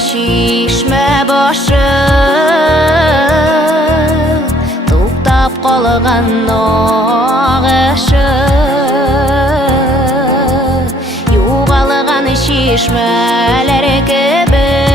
şişme başı Tuktap kalgan ağaşı Yuğalgan şişmeler kebek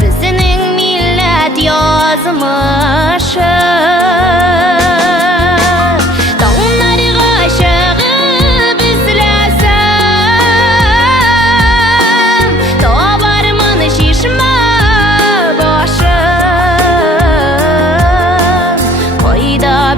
Bizning millet yazmışı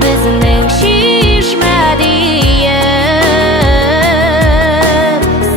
Bizning şişme diye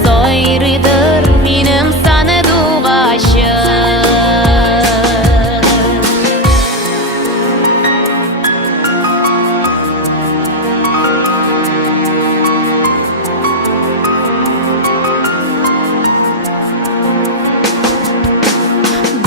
Soyridir benim sana duaşım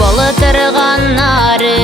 Balıtırganları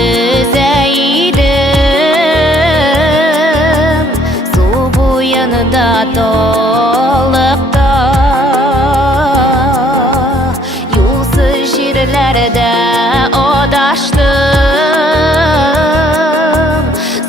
yanında doluqda Yolsuz jirlerde odaşdım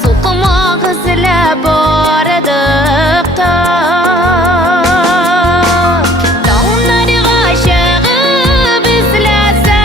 Soqmaq izlab bordiqda Dağlar aşığı bizlesem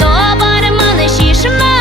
Doğarman şişme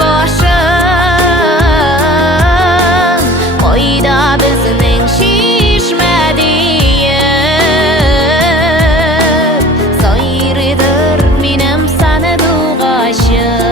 başı Koyda bizning şişme diye Soyridir benim sana duaşım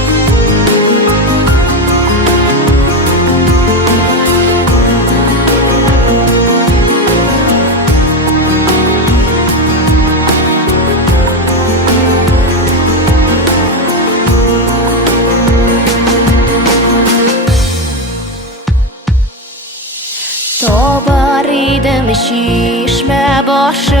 Tobar idim şişme başın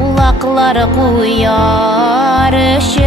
Ulaklar kuyar işin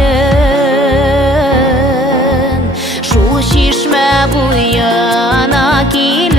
Şu şişme bu yana kilip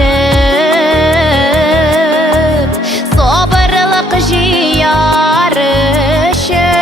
Sabırlık jiyar işin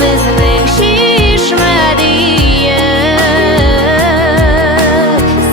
Bizning şişme diye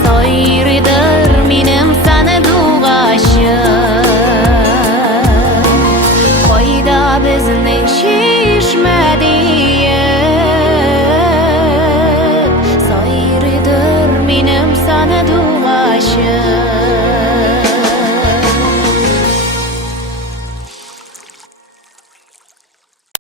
Soyridir benim sana duaşım Koyda bizning